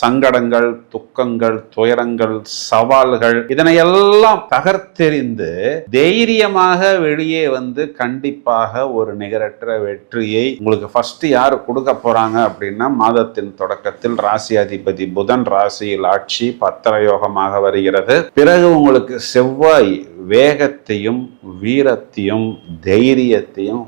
சங்கடங்கள், துக்கங்கள், துயரங்கள், சவால்கள் இதனையெல்லாம் தகர்த்தெறிந்து தைரியமாக வெளியே வந்து கண்டிப்பாக ஒரு நிகரற்ற வெற்றியை உங்களுக்கு ஃபர்ஸ்ட் யாரு கொடுக்க போறாங்க அப்படின்னா, மாதத்தின் தொடக்கத்தில் ராசி அதிபதி புதன் ராசியில் ஆட்சி பத்திர யோகமாக வருகிறது. பிறகு உங்களுக்கு செவ்வாய் வேகத்தையும் வீரத்தையும் தைரியத்தையும்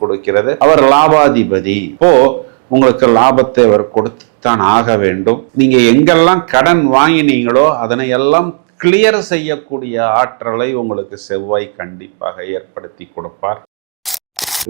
கொடுக்கிறது. அவர் லாபாதிபதி. இப்போ உங்களுக்கு லாபத்தை அவர் கொடுத்துத்தான் ஆக வேண்டும். நீங்க எங்கெல்லாம் கடன் வாங்கினீங்களோ அதனை எல்லாம் கிளியர் செய்யக்கூடிய ஆற்றலை உங்களுக்கு செவ்வாய் கண்டிப்பாக ஏற்படுத்தி கொடுப்பார்.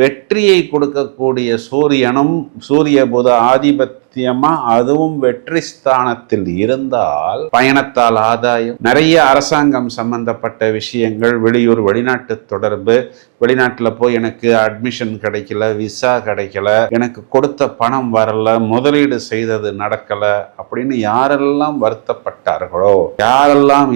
வெற்றியை கொடுக்கக்கூடிய சூரியனும் சூரிய புத ஆதிபத்தியமா அதுவும் வெற்றி ஸ்தானத்தில் இருந்தால் பயணத்தால் ஆதாயம், நிறைய அரசாங்கம் சம்பந்தப்பட்ட விஷயங்கள், வெளியூர் வெளிநாட்டு தொடர்பு, வெளிநாட்டில் போய் எனக்கு அட்மிஷன் கிடைக்கல, விசா கிடைக்கல, எனக்கு கொடுத்த பணம் வரல, முதலீடு செய்தது நடக்கல அப்படின்னு யாரெல்லாம் வருத்தப்பட்டார்களோ, யாரெல்லாம்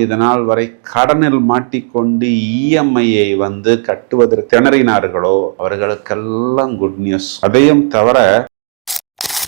இதனால் வரை கடனில் மாட்டிக்கொண்டு இஎம்ஐயை வந்து கட்டுவதற்கு திணறினார்களோ அவர்களுக்கெல்லாம் குட் நியூஸ். அதையும் தவிர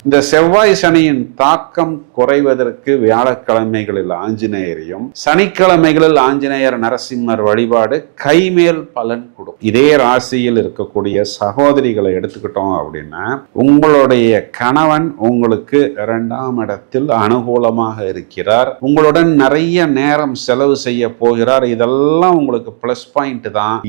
இந்த செவ்வாய் சனியின் தாக்கம் குறைவதற்கு வியாழக்கிழமைகளில் ஆஞ்சநேயரையும் சனிக்கிழமைகளில் ஆஞ்சநேயர் நரசிம்மர் வழிபாடு கைமேல் பலன் கொடுக்கும். இதே ராசியில் இருக்கக்கூடிய சகோதரிகளை எடுத்துக்கிட்டோம் அப்படின்னா, உங்களுடைய கணவன் உங்களுக்கு 2ஆம் இடத்தில் அனுகூலமாக இருக்கிறார், உங்களுடன் நிறைய நேரம் செலவு செய்ய போகிறார். இதெல்லாம் உங்களுக்கு பிளஸ் பாயிண்ட் தான்.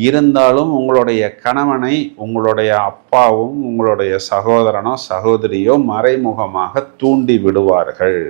இருந்தாலும் உங்களுடைய கணவனை உங்களுடைய அப்பாவும் உங்களுடைய சகோதரனோ சகோதரியோ மறைமுகமாக தூண்டி விடுவார்கள்.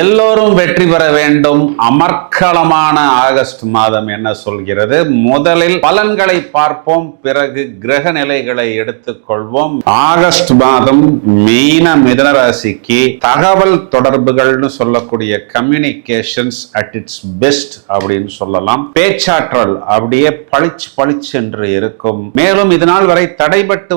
எல்லோரும் வெற்றி பெற வேண்டும். அமர்க்களமான ஆகஸ்ட் மாதம் என்ன சொல்கிறது? முதலில் பலன்களை பார்ப்போம், பிறகு கிரக நிலைகளை எடுத்துக்கொள்வோம். ஆகஸ்ட் மாதம் மீன மிதுன ராசிக்கு தகவல் தொடர்புகள்னு சொல்லக்கூடிய கம்யூனிகேஷன்ஸ் அட் இட்ஸ் பெஸ்ட் அப்படின்னு சொல்லலாம். பேச்சாற்றல் அப்படியே பளிச்சு என்று இருக்கும். மேலும் இதனால் வரை தடைபட்டு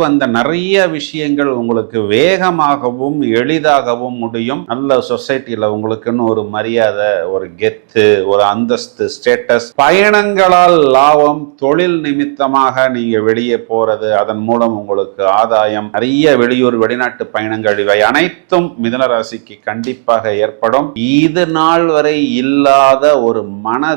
வந்த நிறைய விஷயங்கள் உங்களுக்கு வேகமாகவும் எளிதாகவும் முடியும். நல்ல சொசைட்டில உங்களுக்குன்னு ஒரு மரியாதை, ஒரு கெத்து, ஒரு அந்தஸ்து, ஸ்டேட்டஸ், பயணங்களால் லாபம், தொழில் நிமித்தமாக நீங்க வெளியே போறது, அதன் மூலம் உங்களுக்கு ஆதாயம், நிறைய வெளியூர் வெளிநாட்டு பயணங்கள், இவை அனைத்தும் மிதுன ராசிக்கு கண்டிப்பாக ஏற்படும். இது நாள் வரை இல்லாத ஒரு மன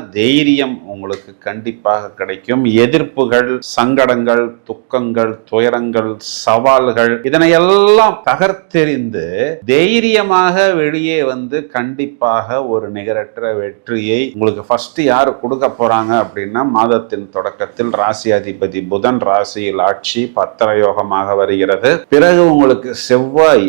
தைரியம் உங்களுக்கு கண்டிப்பாக கிடைக்கும். எதிர்ப்புகள், சங்கடங்கள், துக்கங்கள், துயரங்கள், சவால்கள் இதனையெல்லாம் தகர்த்தெறிந்து தைரியமாக வெளியே வந்து கண்டிப்பாக ஒரு நிகரற்ற வெற்றியை உங்களுக்கு ஃபர்ஸ்ட் யாரு கொடுக்க போறாங்க அப்படின்னா, மாதத்தின் தொடக்கத்தில் ராசி அதிபதி புதன் ராசியில் ஆட்சி பத்திர யோகமாக வருகிறது. பிறகு உங்களுக்கு செவ்வாய்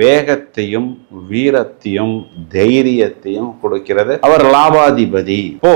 வேகத்தையும் வீரத்தையும் தைரியத்தையும் கொடுக்கிறது. அவர் லாபாதிபதி. இப்போ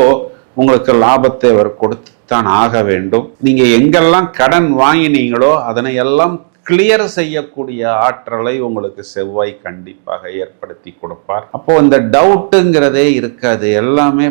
உங்களுக்கு லாபத்தை அவர் கொடுத்துத்தான் ஆக வேண்டும். நீங்க எங்கெல்லாம் கடன் வாங்கினீங்களோ அதனை எல்லாம் கிளியர் செய்யக்கூடிய ஆற்றலை உங்களுக்கு செவ்வாய் கண்டிப்பாக ஏற்படுத்தி கொடுப்பார். அப்போ இந்த டவுட்டுங்கிறதே இருக்காது. எல்லாமே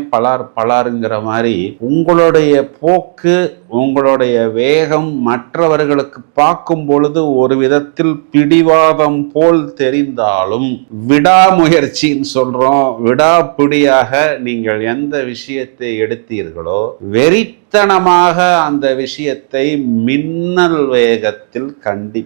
பலாருங்கிற மாதிரி உங்களுடைய போக்கு, உங்களுடைய வேகம் மற்றவர்களுக்கு பார்க்கும் பொழுது ஒரு விதத்தில் பிடிவாதம் போல் தெரிந்தாலும் விடாமுயற்சின்னு சொல்றோம். விடாப்பிடியாக நீங்கள் எந்த விஷயத்தை எடுத்தீர்களோ வெறித்தனமாக அந்த விஷயத்தை மின்னல் வேகத்தில் கண்டிப்பாக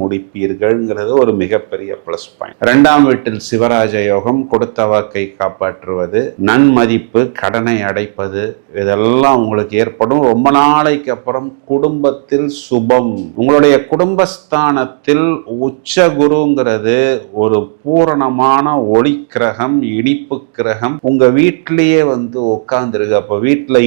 முடிப்பீர்கள்ங்கிறது ஒரு மிகப்பெரிய பிளஸ் பாயிண்ட். 2ஆம் வீட்டில் சிவராஜ யோகம், கொடுத்த வாக்கை காப்பாற்றுவது, நன்மதிப்பு, கடனை அடைப்பது, இதெல்லாம் உங்களுக்கு ஏற்படும். ரொம்ப நாளைக்கு அப்புறம் குடும்பத்தில் சுபம். உங்களுடைய குடும்பஸ்தானத்தில் உச்ச குருங்கிறது ஒரு பூரணமான ஒளி கிரகம், இனிப்பு கிரகம் உங்க வீட்டிலேயே வந்து உட்கார்ந்துருக்கு. அப்ப வீட்டுல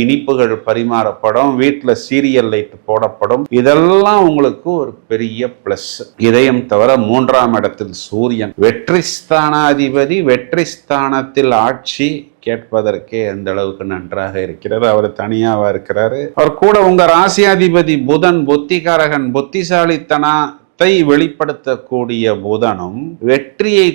இனிப்புகள் பரிமாறப்படும், வீட்டுல சீரியல் லைட் போடப்படும். இதெல்லாம் உங்களுக்கு ஒரு பெரிய பிளஸ். இதையும் தவிர 3ஆம் இடத்தில் சூரியன் வெற்றி ஸ்தானாதிபதி, வெற்றி ஸ்தானத்தில் ஆட்சி கேட்பதற்கே எந்த அளவுக்கு நன்றாக இருக்கிறது. அவர் தனியாவா இருக்கிறாரு. அவர் கூட உங்க ராசியாதிபதி புதன் புத்திகாரகன், புத்திசாலித்தனத்தை வெளிப்படுத்தக்கூடிய புதனும் வெற்றியை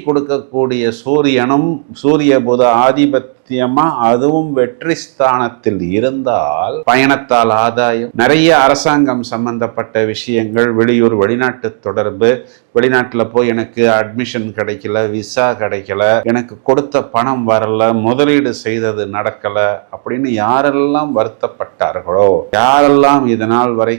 கொடுக்கக்கூடிய சூரியனும் சூரிய புத ஆதிபத்திய முக்கியமா அதுவும் வெற்றி ஸ்தானத்தில் இருந்தால் பயணத்தால் ஆதாயம், நிறைய அரசாங்கம் சம்பந்தப்பட்ட விஷயங்கள், வெளியூர் வெளிநாட்டு தொடர்பு, வெளிநாட்டுல போய் எனக்கு அட்மிஷன் கிடைக்கல, விசா கிடைக்கல, எனக்கு கொடுத்த பணம் வரல, முதலீடு செய்தது நடக்கல அப்படின்னு யாரெல்லாம் வருத்தப்பட்டார்களோ, யாரெல்லாம் இதனால் வரை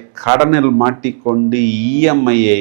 கடனில் மாட்டிக்கொண்டு இஎம்ஐயை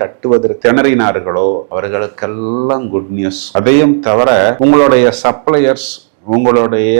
கட்டுவதற்கு திணறினார்களோ அவர்களுக்கெல்லாம் குட் நியூஸ். அதையும் தவிர உங்களுடைய சப்ளையர்ஸ், உங்களுடைய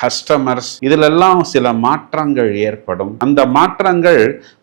கஸ்டமர்ஸ், இதிலெல்லாம் சில மாற்றங்கள் ஏற்படும். அந்த மாற்றங்கள்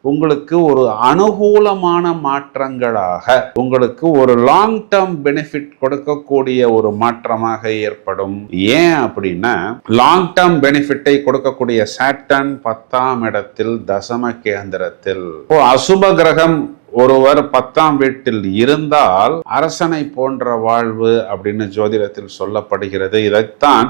உங்களுக்கு ஒரு அனுகூலமான மாற்றங்களாக, உங்களுக்கு ஒரு லாங் டேர்ம் பெனிஃபிட் கொடுக்கக்கூடிய ஒரு மாற்றமாக ஏற்படும். ஏன் அப்படின்னா, லாங் டேர்ம் பெனிஃபிட்டை கொடுக்கக்கூடிய சாட்டர்ன் 10ஆம் இடத்தில் தசம கேந்திரத்தில். அசுப கிரகம் ஒருவர் 10ஆம் வீட்டில் இருந்தால் அரசனை போன்ற வாழ்வு அப்படின்னு ஜோதிடத்தில் சொல்லப்படுகிறது. இதைத்தான்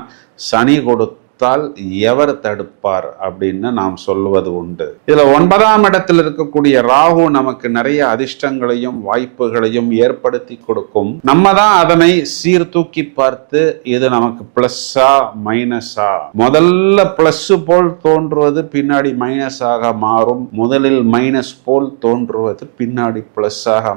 சனி கொடுத்தால் எவர் தடுப்பார் அப்படின்னு நாம் சொல்லுவது உண்டு. இதுல 9ஆம் இடத்தில் இருக்கக்கூடிய ராகு நமக்கு நிறைய அதிர்ஷ்டங்களையும் வாய்ப்புகளையும் ஏற்படுத்தி கொடுக்கும். நம்ம தான் அதனை சீர்தூக்கி பார்த்து இது நமக்கு பிளஸ்ஸா மைனஸா, முதல்ல பிளஸ் போல் தோன்றுவது பின்னாடி மைனஸ் ஆக மாறும், முதலில் மைனஸ் போல் தோன்றுவது பின்னாடி பிளஸ் ஆக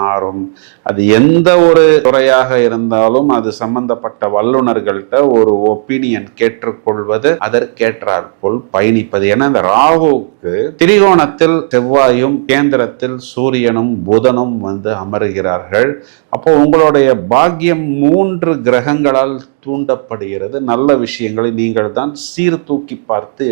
மாறும். அது எந்த ஒரு துறையாக இருந்தாலும் அது சம்பந்தப்பட்ட வல்லுநர்கள்ட்ட ஒரு ஒப்பீனியன் கேட்டுக்கொள்வது, அதற்கேற்றாற் போல் பயணிப்பது. ஏன்னா இந்த ராகுவுக்கு திரிகோணத்தில் செவ்வாயும் கேந்திரத்தில் சூரியனும் புதனும் அமருகிறார்கள். அப்போ உங்களுடைய பாக்கியம் 3 கிரகங்களால் தூண்டப்படுகிறது. நல்ல விஷயங்களை நீங்கள் தான் சீர்தூக்கி பார்த்து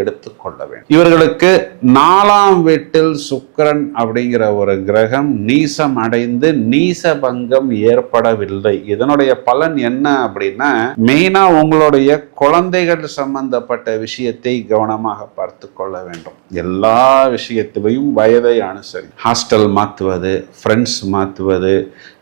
எடுத்துக்கொள்ள வேண்டும். இவர்களுக்கு 4ஆம் வீட்டில் சுக்கிரன் அப்படிங்கிற ஒரு கிரகம் நீசம் அடைந்து நீச பங்கம் ஏற்படவில்லை. இதனுடைய பலன் என்ன அப்படின்னா, மெயினா உங்களுடைய குழந்தைகள் சம்பந்தப்பட்ட விஷயத்தை கவனமாக பார்த்து கொள்ள வேண்டும். எல்லா விஷயத்திலையும் வயதை அனுசரி ஹாஸ்டல் மாற்றுவது, ஃப்ரெண்ட்ஸ் மாற்றுவது,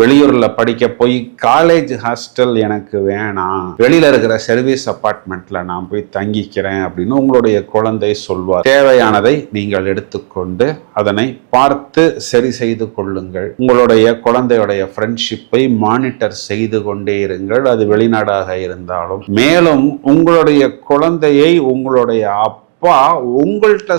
வெளியூர்ல படிக்க போய் காலேஜ் ஹாஸ்டல் எனக்கு வேணாம், வெளியில இருக்கிற சர்வீஸ் அபார்ட்மெண்ட்ல நான் போய் தங்கிக்கிறேன் அப்படின்னு உங்களுடைய குழந்தை சொல்வார். தேவையானதை நீங்கள் எடுத்துக்கொண்டு அதனை பார்த்து சரி செய்து கொள்ளுங்கள். உங்களுடைய குழந்தையுடைய ஃப்ரெண்ட்ஷிப்பை மானிட்டர் செய்து கொண்டே இருங்கள், அது வெளிநாடாக இருந்தாலும். மேலும் உங்களுடைய குழந்தையை உங்களுடைய அப்பா உங்கள்கிட்ட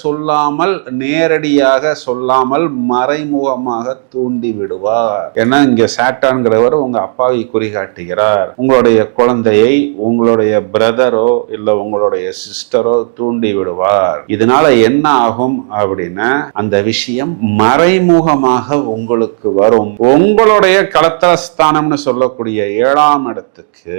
சொல்லாமல், நேரடியாக சொல்லாமல் மறைமுகமாக தூண்டி விடுவார். ஏன்னா இங்க சாட்டான்கிறவர் உங்க அப்பாவை குறிகாட்டுகிறார். உங்களுடைய குழந்தையை உங்களுடைய பிரதரோ இல்ல உங்களுடைய சிஸ்டரோ தூண்டி விடுவார். இதனால என்ன ஆகும் அப்படின்னா, அந்த விஷயம் மறைமுகமாக உங்களுக்கு வரும். உங்களுடைய கலத்தரஸ்தானம்னு சொல்லக்கூடிய 7ஆம் இடத்துக்கு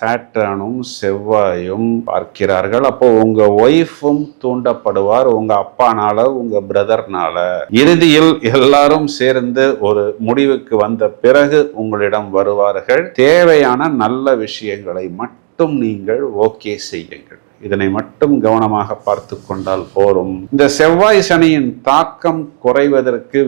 சாட்டனும் செவ்வாயும் பார்க்கிறார்கள். அப்போ உங்க ஒய்ஃபும் தூண்டப்படுவார், உங்க அப்பானால, உங்க பிரதர்னால. இறுதியில் எல்லாரும் சேர்ந்து ஒரு முடிவுக்கு வந்த பிறகு உங்களிடம் வருவார்கள். தேவையான நல்ல விஷயங்களை மட்டும் நீங்கள் ஓகே செய்யுங்கள். இதனை மட்டும் கவனமாக பார்த்து கொண்டால் போரும். இந்த செவ்வாய் சனியின் தாக்கம் குறைவதற்கு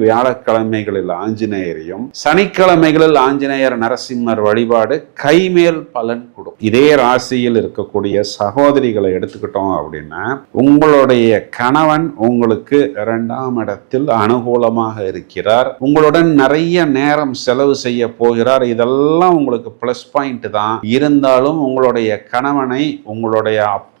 வியாழக்கிழமைகளில் ஆஞ்சநேயரையும், சனிக்கிழமைகளில் ஆஞ்சநேயர் நரசிம்மர் வழிபாடு கைமேல் பலன் கொடுக்கும். இதே ராசியில் இருக்கக்கூடிய சகோதரிகளை எடுத்துக்கிட்டோம் அப்படின்னா, உங்களுடைய கணவன் உங்களுக்கு 2ஆம் இடத்தில் அனுகூலமாக இருக்கிறார், உங்களுடன் நிறைய நேரம் செலவு செய்ய போகிறார். இதெல்லாம் உங்களுக்கு பிளஸ் பாயிண்ட் தான். இருந்தாலும் உங்களுடைய கணவனை உங்களுடைய அப்பாவும்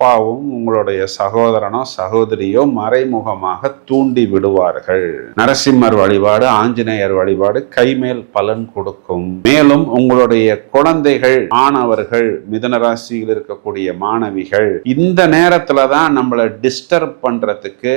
உங்களுடைய சகோதரனோ சகோதரியோ மறைமுகமாக தூண்டி விடுவார்கள். நரசிம்மர் வழிபாடு, ஆஞ்சநேயர் வழிபாடு கைமேல் பலன் கொடுக்கும். மேலும் உங்களுடைய குழந்தைகள், மாணவர்கள், மிதுன ராசியில் இருக்கக்கூடிய மாணவிகள், இந்த நேரத்துல தான் நம்மளை டிஸ்டர்ப் பண்றதுக்கு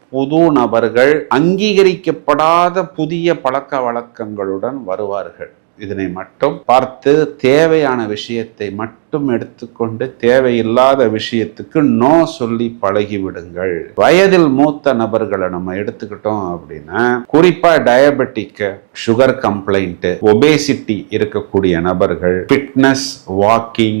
புது நபர்கள், அங்கீகரிக்கப்படாத புதிய பழக்க வழக்கங்களுடன் வருவார்கள். இதனை மட்டும் பார்த்து தேவையான விஷயத்தை மட்டும் எடுத்துக்கொண்டு தேவையில்லாத விஷயத்துக்கு நோ சொல்லி பழகிவிடுங்கள். வயதில் மூத்த நபர்களை நம்ம எடுத்துக்கிட்டோம் அப்படின்னா, குறிப்பா டயபெட்டிக், சுகர் கம்ப்ளைண்ட், ஒபேசிட்டி இருக்கக்கூடிய நபர்கள், ஃபிட்னஸ், வாக்கிங்,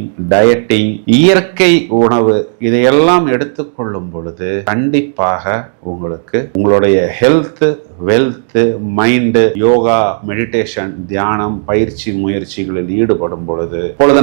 டயட்டிங், இயற்கை உணவு, இதையெல்லாம் எடுத்துக்கொள்ளும் பொழுது கண்டிப்பாக உங்களுக்கு உங்களுடைய health, wealth, mind, yoga, meditation, தியானம், பயிற்சி முயற்சிகளில் ஈடுபடும் பொழுது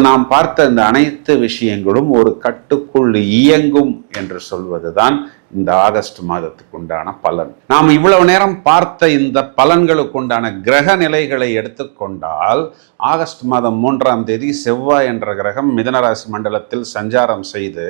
நாம் பார்த்த இந்த அனைத்து விஷயங்களும் ஒரு கட்டுக்குள் இயங்கும் என்று சொல்வதுதான் இந்த ஆகஸ்ட் மாதத்துக்கு உண்டான பலன். நாம் இவ்வளவு நேரம் பார்த்த இந்த பலன்களுக்கு உண்டான கிரக நிலைகளை எடுத்துக்கொண்டால், ஆகஸ்ட் மாதம் 3ஆம் தேதி செவ்வாய் என்ற கிரகம் மிதுன ராசி மண்டலத்தில் சஞ்சாரம் செய்து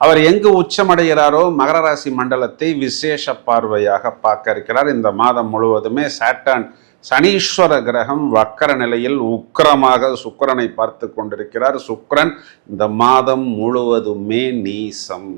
அவர் எங்கு உச்சமடைகிறாரோ மகர ராசி மண்டலத்தை விசேஷ பார்வையாக பார்க்க இருக்கிறார். இந்த மாதம் முழுவதுமே சாட்டர்ன் சனீஸ்வர கிரகம் வக்கர நிலையில் உக்கிரமாக சுக்கிரனை பார்த்து கொண்டிருக்கிறார். சுக்கிரன் இந்த மாதம் முழுவதுமே நீசம்.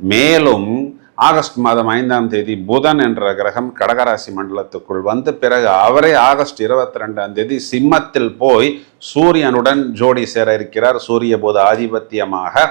மேலும் ஆகஸ்ட் மாதம் 5ஆம் தேதி புதன் என்ற கிரகம் கடகராசி மண்டலத்துக்குள் வந்து பிறகு அவரே ஆகஸ்ட் 22ஆம் தேதி சிம்மத்தில் போய் சூரியனுடன் ஜோடி சேர இருக்கிறார். சூரிய புத ஆதிபத்தியமாக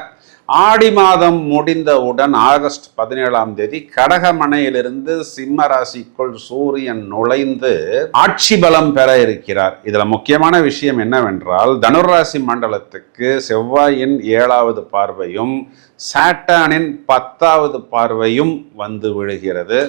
ஆடி மாதம் முடிந்தவுடன் ஆகஸ்ட் 17ஆம் தேதி கடகமனையிலிருந்து சிம்ம ராசிக்குள் சூரியன் நுழைந்து ஆட்சி பலம் பெற இருக்கிறார். இதுல முக்கியமான விஷயம் என்னவென்றால், தனுராசி மண்டலத்துக்கு செவ்வாயின் 7வது பார்வையும் சாட்டர்னின் 10வது பார்வையும் வந்து விழுகிறது.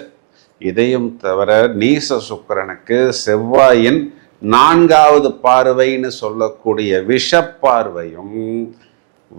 இதையும் தவிர நீச சுக்கிரனுக்கு செவ்வாயின் 4வது பார்வைன்னு சொல்லக்கூடிய விஷ பார்வையும்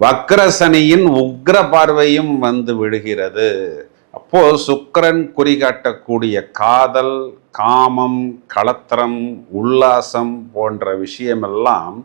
வக்ரசனியின் உக்ர பார்வையும் வந்து விடுகிறது. அப்போ சுக்கிரன் குறிகாட்டக்கூடிய காதல், காமம், களத்திரம், உல்லாசம் போன்ற விஷயமெல்லாம்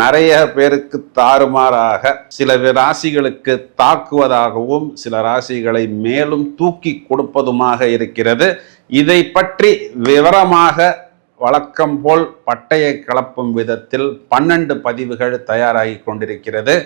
நிறைய பேருக்கு தாறுமாறாக சில ராசிகளுக்கு தாக்குவதாகவும் சில ராசிகளை மேலும் தூக்கி கொடுப்பதுமாக இருக்கிறது. இதை பற்றி விவரமாக வழக்கம் போல் பட்டையை கலப்பும் விதத்தில் 12 பதிவுகள் தயாராகி கொண்டிருக்கிறது.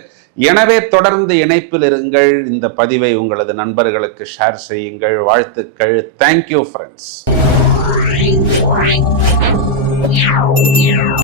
எனவே தொடர்ந்து இணைப்பில் இருங்கள். இந்த பதிவை உங்களது நண்பர்களுக்கு ஷேர் செய்யுங்கள். வாழ்த்துக்கள். Thank you friends.